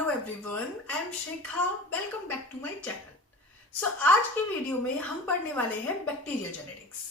Hello everyone, I am Shikha. Welcome back to my channel. So आज की video में हम पढ़ने वाले हैं बैक्टीरियल जेनेटिक्स।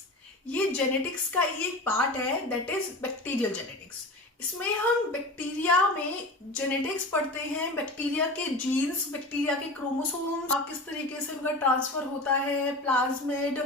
ये जेनेटिक्स का एक पार्ट है, दैट इज बैक्टीरियल जेनेटिक्स। इसमें हम बैक्टीरिया में जेनेटिक्स पढ़ते हैं, बैक्टीरिया के जीन्स, बैक्टीरिया के क्रोमोसोम, किस तरीके से उनका ट्रांसफर होता है, प्लाज्मिड,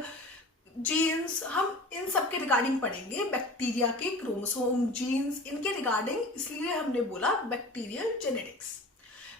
जीन्स, हम इन सब के रिगार्डिंग पढ़ेंगे। बैक्टीरिया के क्रोमोसोम, जीन्स, इनके रिगार्डिंग, इसलिए हमने बोला बैक्टीरियल जेनेटिक्स।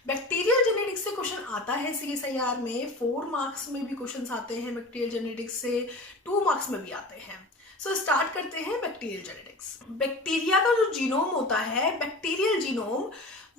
बैक्टीरियल जेनेटिक्स से क्वेश्चन आता है CSIR में, 4 मार्क्स में भी क्वेश्चंस आते हैं बैक्टीरियल जेनेटिक्स से, 2 मार्क्स में भी आते हैं। सो स्टार्ट करते हैं बैक्टीरियल जेनेटिक्स। बैक्टीरिया का जो जीनोम होता है, बैक्टीरियल जीनोम,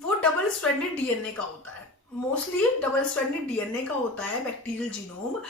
वो डबल स्ट्रैंडेड DNA का होता है। मोस्टली डबल स्ट्रैंडेड DNA का होता है बैक्टीरियल जीनोम।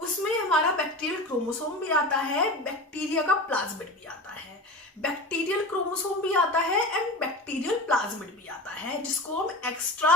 उसमें हमारा बैक्टीरियल क्रोमोसोम भी आता है, बैक्टीरिया का प्लाज्मिड भी आता है, बैक्टीरियल क्रोमोसोम भी आता है एंड बैक्टीरियल प्लाज्मिड भी आता है, जिसको हम एक्स्ट्रा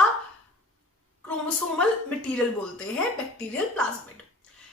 क्रोमोसोमल मटेरियल बोलते हैं, बैक्टीरियल प्लाज्मिड।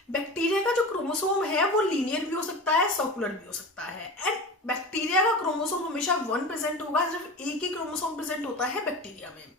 बैक्टीरिया का जो क्रोमोसोम है वो लीनियर भी हो सकता है, सर्कुलर भी हो सकता है। एंड बैक्टीरिया का क्रोमोसोम हमेशा 1 प्रेजेंट होगा, सिर्फ एक ही क्रोमोसोम प्रेजेंट होता है बैक्टीरिया में।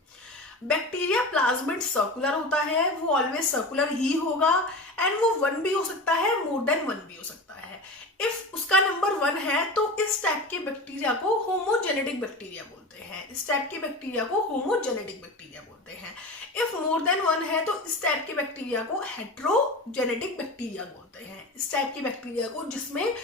बैक्टीरिया प्लाज्मिड सर्कुलर होता है, वो ऑलवेज सर्कुलर ही होगा एंड वो 1 भी हो सकता है, मोर देन 1 भी हो सकता है। इफ उसका नंबर 1 है तो इस टाइप के बैक्टीरिया को होमोजेनेटिक बैक्टीरिया बोलते हैं। इस टाइप के बैक्टीरिया को होमोजेनेटिक बैक्टीरिया बोलते हैं। इफ मोर देन 1 है तो इस टाइप के बैक्टीरिया को हेट्रोजेनेटिक बैक्टीरिया बोलते हैं। इस टाइप के बैक्टीरिया को जिसमें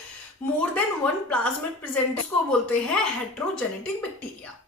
मोर देन 1 प्लाज्मिड प्रेजेंट, उसको बोलते हैं हेट्रोजेनेटिक बैक्टीरिया।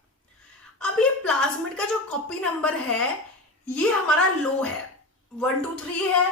अब ये प्लाज्मिड का जो कॉपी नंबर है ये हमारा लो है, 1 to 3 है,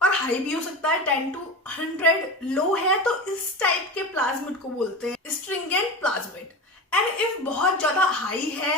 और हाई भी हो सकता है 10 to 100। लो है तो इस टाइप के प्लाज्मिड को बोलते हैं स्ट्रिंगेंट प्लाज्मिड। एंड इफ बहुत ज्यादा हाई है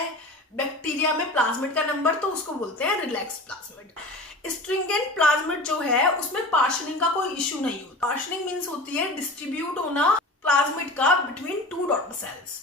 बैक्टीरिया में प्लाज्मिड का नंबर तो उसको बोलते हैं रिलैक्स प्लाज्मिड। स्ट्रिंगेंट प्लाज्मिड जो है उसमें पार्शनिंग का कोई इश्यू नहीं होता। पार्शनिंग मीन्स होती है डिस्ट्रीब्यूट होना प्लाज्मिड का बिटवीन 2 डॉटर सेल्स।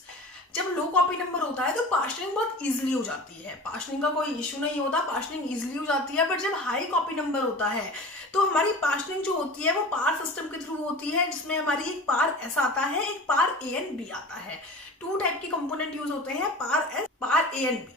जब लो कॉपी नंबर होता है तो पार्शनिंग बहुत इजीली हो जाती है, पार्शनिंग का कोई इश्यू नहीं होता, पार्शनिंग इजीली हो जाती है। बट जब हाई कॉपी नंबर होता है तो हमारी पार्शनिंग जो होती है वो पार सिस्टम के थ्रू होती है, जिसमें हमारी एक पार एस आता है, एक पार ANB आता है। 2 टाइप के कंपोनेंट यूज होते हैं, पार एस, पार ANB।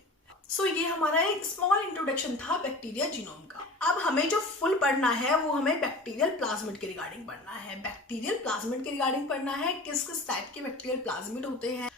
सो ये हमारा एक स्मॉल इंट्रोडक्शन था बैक्टीरिया जीनोम का। अब हमें जो फुल पढ़ना है वो हमें बैक्टीरियल प्लाज्मिड के रिगार्डिंग पढ़ना है। बैक्टीरियल प्लाज्मिड के रिगार्डिंग पढ़ना है, किस किस टाइप के बैक्टीरियल प्लाज्मिड होते हैं।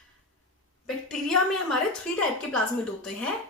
बैक्टीरिया में हमारे 3 टाइप के प्लाज्मिड होते हैं,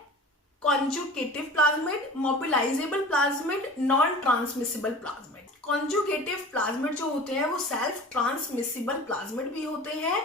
conjugative plasmid, mobilizable plasmid, non transmissible plasmid. Conjugative plasmid जो होते हैं वो सेल्फ ट्रांसमिसिबल प्लाज्मिड भी होते हैं।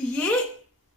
ये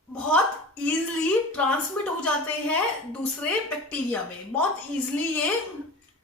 बहुत इजीली ट्रांसमिट हो जाते हैं दूसरे बैक्टीरिया में, बहुत इजीली ये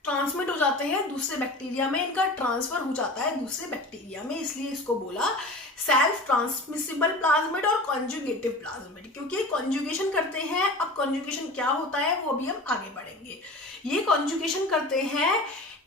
ट्रांसमिट हो जाते हैं दूसरे बैक्टीरिया में, इनका ट्रांसफर हो जाता है दूसरे बैक्टीरिया में, इसलिए इसको बोला सेल्फ ट्रांसमिसिबल प्लाज्मिड और कॉन्जुगेटिव प्लाज्मिड, क्योंकि कॉन्जुगेशन करते हैं। अब कॉन्जुगेशन क्या होता है वो भी हम आगे बढ़ेंगे। ये कॉन्जुगेशन करते हैं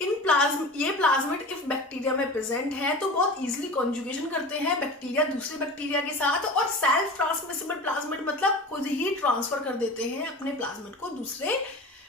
ये प्लाज्मिड इफ बैक्टीरिया में प्रेजेंट है तो बहुत इजीली कॉन्जुगेशन करते हैं बैक्टीरिया दूसरे बैक्टीरिया के साथ, और सेल्फ ट्रांसमिसिबल प्लाज्मिड मतलब खुद ही ट्रांसफर कर देते हैं अपने प्लाज्मिड को दूसरे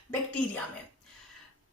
बैक्टीरिया में।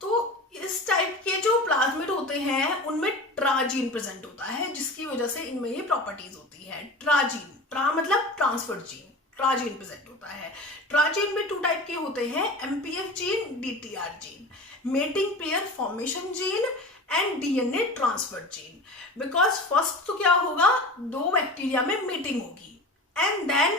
तो इस टाइप के जो प्लाज्मिड होते हैं उनमें ट्राजीन प्रेजेंट होता है, जिसकी वजह से इनमें ये प्रॉपर्टीज होती है। ट्राजीन, ट्रा मतलब ट्रांसफर जीन, ट्राजीन प्रेजेंट होता है। ट्राजीन में 2 टाइप के होते हैं, MPF gene, DTR gene, mating pair formation gene and DNA transfer gene. Because first तो क्या होगा, 2 बैक्टीरिया में मीटिंग होगी एंड देन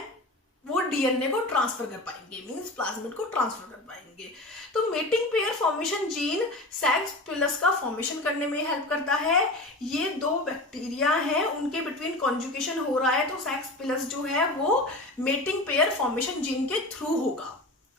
वो DNA को ट्रांसफर कर पाएंगे, मींस प्लाज्मिड को ट्रांसफर कर पाएंगे। तो mating pair formation gene sex pillars का फॉर्मेशन करने में हेल्प करता है। ये 2 बैक्टीरिया हैं, उनके बिटवीन कॉन्जुगेशन हो रहा है तो सेक्स पिलस जो है वो मेटिंग पेयर फॉर्मेशन जीन के थ्रू होगा।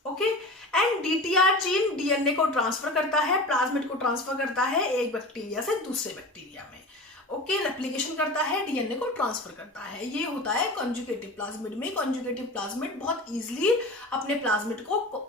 Okay. And DTR gene DNA को ट्रांसफर करता है, प्लाज्मिड को ट्रांसफर करता है एक बैक्टीरिया से दूसरे बैक्टीरिया में। ओके, रेप्लिकेशन करता है, DNA को ट्रांसफर करता है। ये होता है कॉन्जुगेटिव प्लाज्मिड में। कॉन्जुगेटिव प्लाज्मिड बहुत इजीली अपने प्लाज्मिड को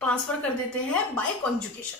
ट्रांसफर कर देते हैं बाय कॉन्जुगेशन।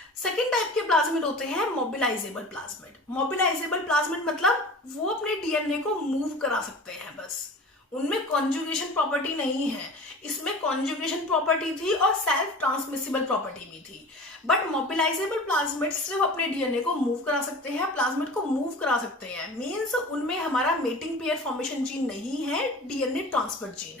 सेकेंड टाइप के प्लाज्मिड होते हैं मोबिलाइजेबल प्लाज्मिड। मोबिलाइजेबल प्लाज्मिड मतलब वो अपने DNA को मूव करा सकते हैं, बस उनमें कॉन्जुगेशन प्रॉपर्टी नहीं है। इसमें कॉन्जुगेशन प्रॉपर्टी थी और सेल्फ ट्रांसमिसिबल प्रॉपर्टी भी थी, बट मोबिलाइजेबल प्लाज्मिड सिर्फ अपने DNA को मूव करा सकते हैं, प्लाज्मिड को मूव करा सकते हैं, मीन्स उनमें हमारा मेटिंग पेयर फॉर्मेशन जीन नहीं है, DNA ट्रांसफर जीन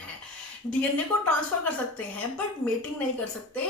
है। DNA को ट्रांसफर कर सकते हैं बट मेटिंग नहीं कर सकते,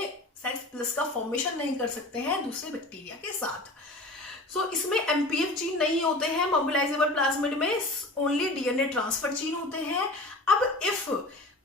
सेक्स प्लस का फॉर्मेशन नहीं कर सकते हैं दूसरे बैक्टीरिया के साथ। सो इसमें एमपीएफ जीन नहीं होते हैं मोबिलाइजेबल प्लाज्मिड में, ओनली डीएनए ट्रांसफर जीन होते हैं। अब इफ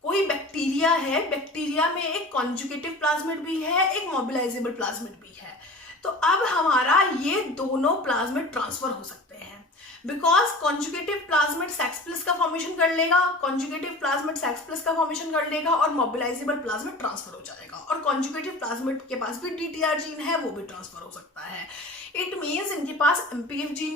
कोई बैक्टीरिया है, बैक्टीरिया में एक कॉन्जुगेटिव प्लाज्मिड भी है, एक मोबिलाइजेबल प्लाज्मिड भी है, तो अब हमारा ये दोनों प्लाज्मिड ट्रांसफर हो सकते हैं। Because conjugative plasmid sex plus का फॉर्मेशन कर लेगा, कॉन्जुगेटिव प्लाज्मिड सेक्स प्लस का फॉर्मेशन कर लेगा और मोबिलाइजेबल प्लाज्मिड ट्रांसफर हो जाएगा। और कॉन्जुगेटिव प्लाज्मिड के पास भी डीटीआर जीन है, वो भी ट्रांसफर हो सकता है। इट मीन्स इनके पास एमपीएफ जीन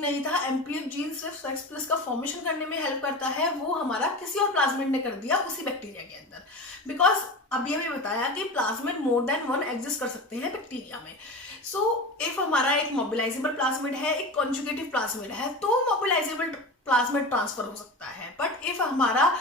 नहीं था। एमपीएफ जीन सिर्फ सेक्स प्लस का फॉर्मेशन करने में हेल्प करता है, वो हमारा किसी और प्लाज्मिड ने कर दिया उसी बैक्टीरिया के अंदर। बिकॉज अभी हमें बताया कि plasmid more than one exist कर सकते हैं बैक्टीरिया में। सो इफ हमारा एक मोबिलाइजेबल प्लाज्मिड है, एक कॉन्जुगेटिव प्लाज्मिड है, तो मोबिलाइजेबल प्लाज्मिड ट्रांसफर हो सकता है। बट इफ हमारा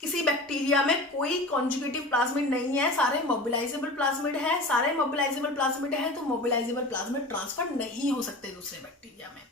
किसी बैक्टीरिया में कोई कॉन्जुगेटिव प्लाज्मिड नहीं है, सारे मोबिलाइजेबल प्लाज्मिड है, सारे मोबिलाइजेबल प्लाज्मिड है, तो मोबिलाइजेबल प्लाज्मिड ट्रांसफर नहीं हो सकते दूसरे बैक्टीरिया में।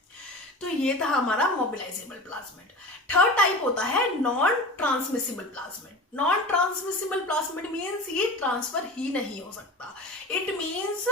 तो ये था हमारा मोबिलाइजेबल प्लाज्मिड। थर्ड टाइप होता है non transmissible plasmid. Non transmissible plasmid means ये ट्रांसफर ही नहीं हो सकता। इट मीन्स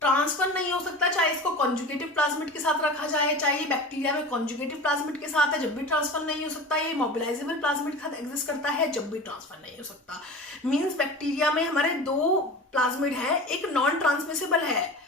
ट्रांसफर नहीं हो सकता, चाहे इसको कॉन्जुगेटिव प्लाज्मिड के साथ रखा जाए, चाहे ये बैक्टीरिया में कॉन्जुगेटिव प्लाज्मिड के साथ है, जब भी ट्रांसफर नहीं हो सकता। ये मोबिलाइजेबल प्लाज्मिड के साथ एग्जिस्ट करता है, जब भी ट्रांसफर नहीं हो सकता। मींस बैक्टीरिया में हमारे दो प्लाज्मिड है, एक नॉन ट्रांसमिसिबल है,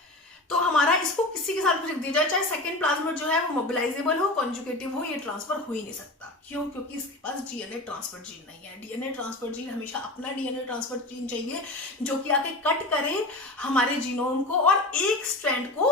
तो हमारा इसको किसी के साथ भी रख दिया जाए, चाहे सेकंड प्लाज्मिड जो है वो मोबिलाइजेबल हो, कॉन्जुगेटिव हो, ये ट्रांसफर हो ही नहीं सकता। क्यों? क्योंकि इसके पास डीएनए ट्रांसफर जीन नहीं है। डीएनए ट्रांसफर जीन हमेशा अपना डीएनए ट्रांसफर जीन चाहिए जो कि आके कट करे हमारे जीनोम को और एक स्ट्रैंड को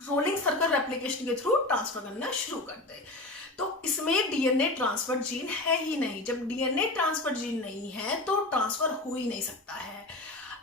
रोलिंग सर्कल रेप्लिकेशन के थ्रू ट्रांसफर करना शुरू कर दे। तो इसमें डीएनए ट्रांसफर जीन है ही नहीं। जब डीएनए ट्रांसफर जीन नहीं है तो ट्रांसफर हो ही नहीं सकता है।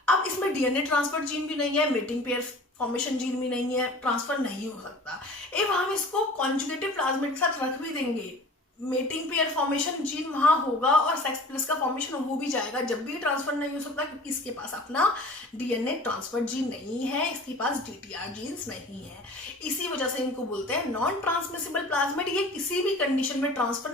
अब इसमें डीएनए ट्रांसफर जीन भी नहीं है, मेटिंग पेयर फॉर्मेशन जीन भी नहीं है, ट्रांसफर नहीं हो सकता। इफ हम इसको कॉन्जुगेटिव प्लाज्मिड के साथ रख भी देंगे, मेटिंग पेयर फॉर्मेशन जीन वहां होगा और सेक्स प्लस का फॉर्मेशन हो भी जाएगा, जब भी ट्रांसफर नहीं हो सकता क्योंकि इसके पास अपना डीएनए ट्रांसफर जीन नहीं है, इसके पास डीटीआर जीन्स नहीं है। इसी वजह से इनको बोलते हैं नॉन ट्रांसमिसिबल प्लाज्मिड। ये किसी भी कंडीशन में ट्रांसफर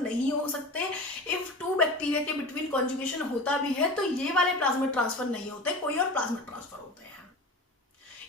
नहीं हो सकते। इफ टू बैक्टीरिया के बिटवीन कॉन्जुगेशन होता भी है तो ये वाले प्लाज्मिड ट्रांसफर नहीं होते, कोई और प्लाज्मिड ट्रांसफर होते हैं,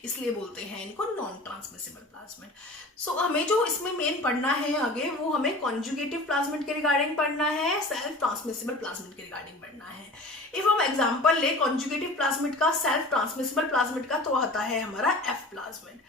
इसलिए बोलते हैं इनको नॉन ट्रांसमिसिबल प्लाज्मिड। सो हमें जो इसमें मेन पढ़ना है आगे, वो हमें कॉन्जुगेटिव प्लाज्मिड के रिगार्डिंग पढ़ना है, सेल्फ ट्रांसमिसिबल प्लाज्मिड के रिगार्डिंग पढ़ना है। इफ हम एग्जांपल ले कॉन्जुगेटिव प्लाज्मिड का, सेल्फ ट्रांसमिसिबल प्लाज्मिड का, तो आता है हमारा एफ प्लाज्मिड।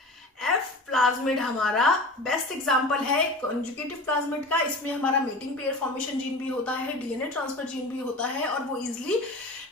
एफ प्लाज्मिड हमारा बेस्ट एग्जांपल है कॉन्जुगेटिव प्लाज्मिड का। इसमें हमारा मेटिंग पेयर फॉर्मेशन जीन भी होता है, डीएनए ट्रांसफर जीन भी होता है और वो इजिली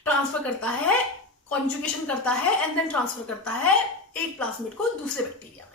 ट्रांसफर करता है, कॉन्जुगेशन करता है एंड देन ट्रांसफर करता है एक प्लाज्मिड को दूसरे बैक्टीरिया में।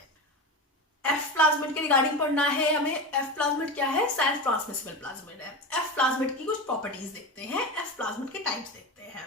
एफ प्लाज्मिड के रिगार्डिंग पढ़ना है हमें। एफ प्लाज्मिड क्या है? सेल्फ ट्रांसमिसिबल प्लाज्मिड है। एफ प्लाज्मिड की कुछ प्रॉपर्टीज देखते हैं, एफ प्लाज्मिड के टाइप्स देखते हैं।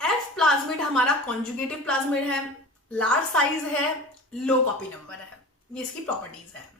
एफ प्लाज्मिड हमारा कॉन्जुगेटिव प्लाज्मिड है, लार्ज साइज है, लो कॉपी नंबर है, ये इसकी प्रॉपर्टीज है।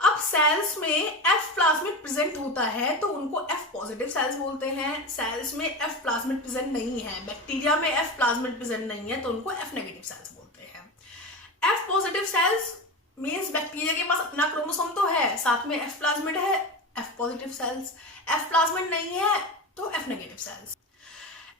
अब सेल्स में एफ प्लाज्मिड प्रेजेंट होता है तो उनको एफ पॉजिटिव सेल्स बोलते हैं। सेल्स में एफ प्लाज्मिड प्रेजेंट नहीं है, बैक्टीरिया में एफ प्लाज्मिड प्रेजेंट नहीं है, तो उनको एफ नेगेटिव सेल्स बोलते हैं। F positive cells means bacteria के पास अपना क्रोमोसोम तो है, साथ में एफ प्लाज्मिड है, F positive cells. F plasmid नहीं है तो F negative cells.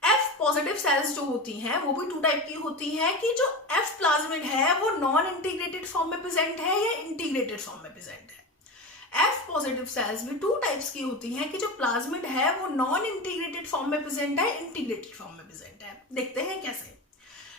F positive cells जो होती हैं वो भी टू टाइप की होती हैं कि जो एफ प्लाज्मिड है वो नॉन इंटीग्रेटेड फॉर्म में प्रेजेंट है या इंटीग्रेटेड फॉर्म में प्रेजेंट है। एफ पॉजिटिव सेल्स भी टू टाइप्स की होती हैं कि जो प्लाज्मिड है वो नॉन इंटीग्रेटेड फॉर्म में प्रेजेंट है, इंटीग्रेटेड फॉर्म में प्रेजेंट है। देखते हैं कैसे।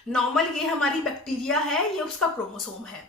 नॉर्मल ये हमारी बैक्टीरिया है, ये उसका क्रोमोसोम है,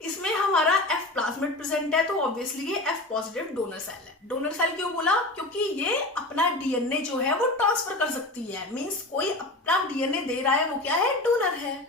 इसमें हमारा एफ प्लाज्मिड प्रेजेंट है तो ऑब्वियसली ये एफ पॉजिटिव डोनर सेल है। डोनर सेल क्यों बोला? क्योंकि ये अपना डीएनए जो है वो ट्रांसफर कर सकती है। मींस कोई अपना डीएनए दे रहा है, वो क्या है? डोनर है।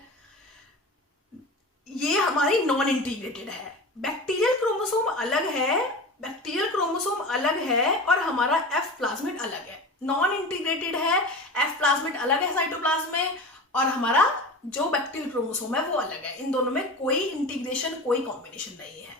ये हमारी नॉन इंटीग्रेटेड है। बैक्टीरियल क्रोमोसोम अलग है, बैक्टीरियल क्रोमोसोम अलग है और हमारा एफ प्लाज्मिड अलग है। नॉन इंटीग्रेटेड है, एफ प्लाज्मिड अलग है साइटोप्लाज्म में और हमारा जो बैक्टीरियल क्रोमोसोम है वो अलग है। इन दोनों में कोई इंटीग्रेशन, कोई कॉम्बिनेशन नहीं है।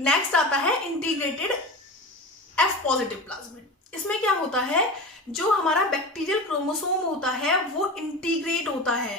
नेक्स्ट आता है इंटीग्रेटेड एफ पॉजिटिव प्लाज्मिड। इसमें क्या होता है, जो हमारा बैक्टीरियल क्रोमोसोम होता है वो इंटीग्रेट होता है।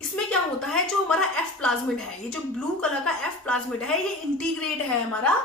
इसमें क्या होता है, जो हमारा एफ प्लाज्मिड है, ये जो ब्लू कलर का एफ प्लाज्मिड है, ये इंटीग्रेट है हमारा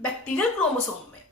बैक्टीरियल क्रोमोसोम में।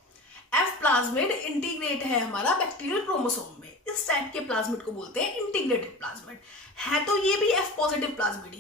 एफ प्लाज्मिड इंटीग्रेट है हमारा बैक्टीरियल क्रोमोसोम में। इस टाइप के प्लाज्मिड को बोलते हैं इंटीग्रेटेड प्लाज्मिड। है तो ये भी F positive plasmid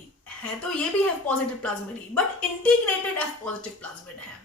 he, but integrated F positive plasmid है।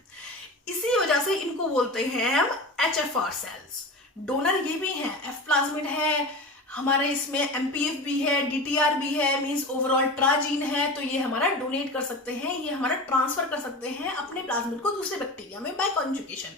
इसी वजह से इनको बोलते हैं हम HFR सेल्स। डोनर ये भी है, F प्लाज्मिड है हमारे, इसमें MPF भी है, DTR भी है, मींस ओवरऑल ट्राजीन है, तो ये हमारा डोनेट कर सकते हैं, ये हमारा ट्रांसफर कर सकते हैं अपने प्लाज्मिड को दूसरे बैक्टीरिया में बाय कॉन्जुगेशन।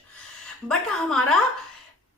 बट हमारा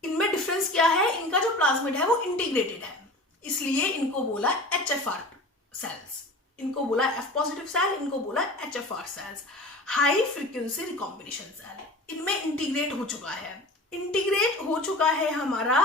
इनमें डिफरेंस क्या है, इनका जो प्लाज्मिड है वो इंटीग्रेटेड है, इसलिए इनको बोला HFR सेल्स, इनको बोला F पॉजिटिव सेल, इनको बोला HFR cells, high frequency recombination cell. इनमें इंटीग्रेट हो चुका है हमारा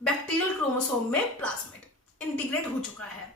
बैक्टीरियल क्रोमोसोम में प्लाज्मिड इंटीग्रेट हो चुका है।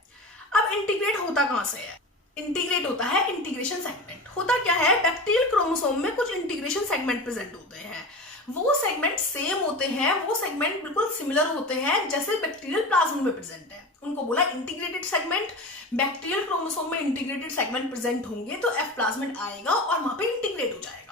अब इंटीग्रेट होता कहां से है, इंटीग्रेट होता है इंटीग्रेशन सेगमेंट। होता क्या है, बैक्टीरियल क्रोमोसोम में कुछ इंटीग्रेशन सेगमेंट प्रेजेंट होते हैं, वो सेगमेंट सेम होते हैं, वो सेगमेंट बिल्कुल सिमिलर होते हैं जैसे बैक्टीरियल प्लाज्मिड में प्रेजेंट है, उनको बोला इंटीग्रेटेड सेगमेंट। बैक्टीरियल क्रोमोसोम में इंटीग्रेटेड सेगमेंट प्रेजेंट होंगे तो F प्लाज्मिड आएगा और वहां पे इंटीग्रेट हो जाएगा।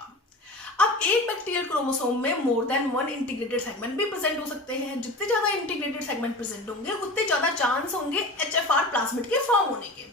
अब एक बैक्टीरियल क्रोमोसोम में more than one integrated segment भी प्रेजेंट हो सकते हैं। जितने ज्यादा इंटीग्रेटेड सेगमेंट प्रेजेंट होंगे उतने ज्यादा चांस होंगे HFR प्लाज्मिड के फॉर्म होने के।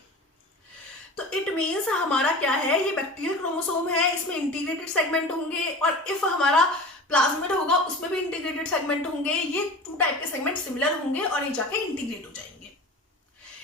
तो इट मींस हमारा क्या है, ये बैक्टीरियल क्रोमोसोम है, इसमें इंटीग्रेटेड सेगमेंट होंगे, और इफ हमारा प्लाज्मिड होगा उसमें भी इंटीग्रेटेड सेगमेंट होंगे, ये टू टाइप के सेगमेंट सिमिलर होंगे और ये जाके इंटीग्रेट हो जाएंगे।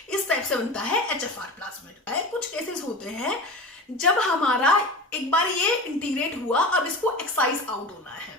इस टाइप से बनता है HFR प्लाज्मिड। कुछ केसेस होते हैं जब हमारा एक बार ये इंटीग्रेट हुआ, अब इसको एक्साइज आउट होना है,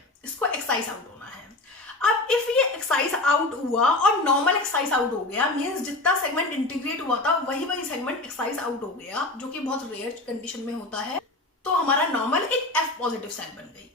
अब इफ ये एक्साइज आउट हुआ और नॉर्मल एक्साइज आउट हो गया, मींस जितना सेगमेंट इंटीग्रेट हुआ था वही सेगमेंट एक्साइज आउट हो गया, जो कि बहुत रेयर कंडीशन में होता है, तो हमारा नॉर्मल एक F पॉजिटिव सेल बन गई।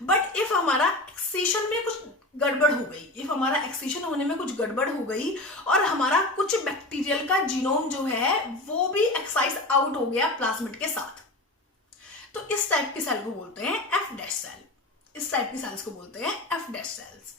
बट इफ हमारा एक्सेशन में कुछ गड़बड़ हो गई, एक्सेशन होने में कुछ गड़बड़ हो गई और हमारा कुछ बैक्टीरियल का जीनोम जो है वो भी एक्साइज आउट हो गया प्लाज्मिड के साथ, तो इस टाइप की सेल को बोलते हैं F' सेल। इस टाइप की सेल्स को बोलते हैं F' सेल्स,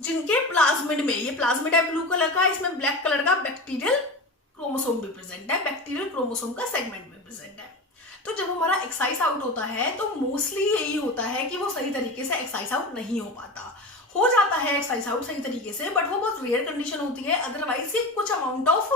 जिनके प्लाज्मिड में, ये प्लाज्मिड है ब्लू कलर का, इसमें ब्लैक कलर का बैक्टीरियल क्रोमोसोम भी प्रेजेंट है, बैक्टीरियल क्रोमोसोम का सेगमेंट भी प्रेजेंट है। तो जब हमारा एक्साइज आउट होता है तो मोस्टली यही होता है कि वो सही तरीके से एक्साइज आउट नहीं हो पाता, हो जाता है एक्साइज आउट सही तरीके से, बट वो बहुत रेयर कंडीशन होती है। अदरवाइज ये कुछ अमाउंट ऑफ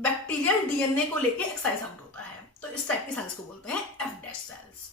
बैक्टीरियल डीएनए को लेके एक्साइज आउट होता है, तो इस टाइप की सेल्स को बोलते हैं F' सेल्स।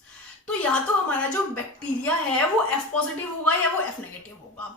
तो या तो हमारा जो बैक्टीरिया है वो F पॉजिटिव होगा या वो F नेगेटिव होगा।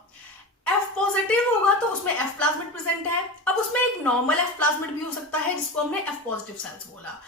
F पॉजिटिव होगा तो उसमें F प्लाज्मिड प्रेजेंट है। अब उसमें एक नॉर्मल F प्लाज्मिड भी हो सकता है जिसको हमने F पॉजिटिव सेल्स बोला,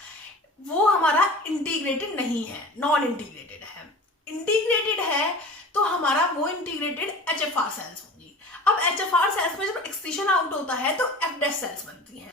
वो हमारा इंटीग्रेटेड नहीं है, नॉन इंटीग्रेटेड है। इंटीग्रेटेड है तो हमारा वो इंटीग्रेटेड HFR सेल्स होंगी। अब HFR सेल्स में जब एक्सक्रीशन आउट होता है तो F' सेल्स बनती हैं।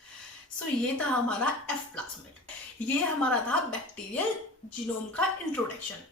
सो ये था हमारा F प्लाज्मिड, ये हमारा था बैक्टीरियल जीनोम का इंट्रोडक्शन।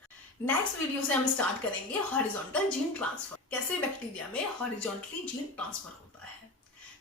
नेक्स्ट वीडियो से हम स्टार्ट करेंगे हॉरिजॉन्टल जीन ट्रांसफर, कैसे बैक्टीरिया में हॉरिजॉन्टली जीन ट्रांसफर होता है।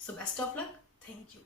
So best of luck, thank you.